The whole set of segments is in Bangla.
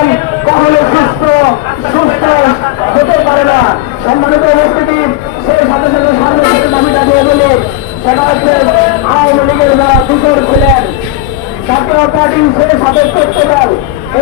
ইসলাম কখনো সুস্থ হতে পারে না। সম্মানিত উপস্থিতি, সেই সাথে সাথে সার্বজনীন দাবিটা দিয়ে বলি, সেটা হচ্ছে আওয়ামী লীগের যারা দূষণ ছিলেন, জাতীয় পার্টি সেই সাথে চট্টগ্রাম,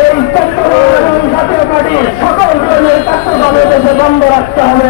এই চট্টগ্রাম এবং জাতীয় পার্টির সকল ধরনের কার্যক্রম দেশে বন্ধ রাখতে হবে।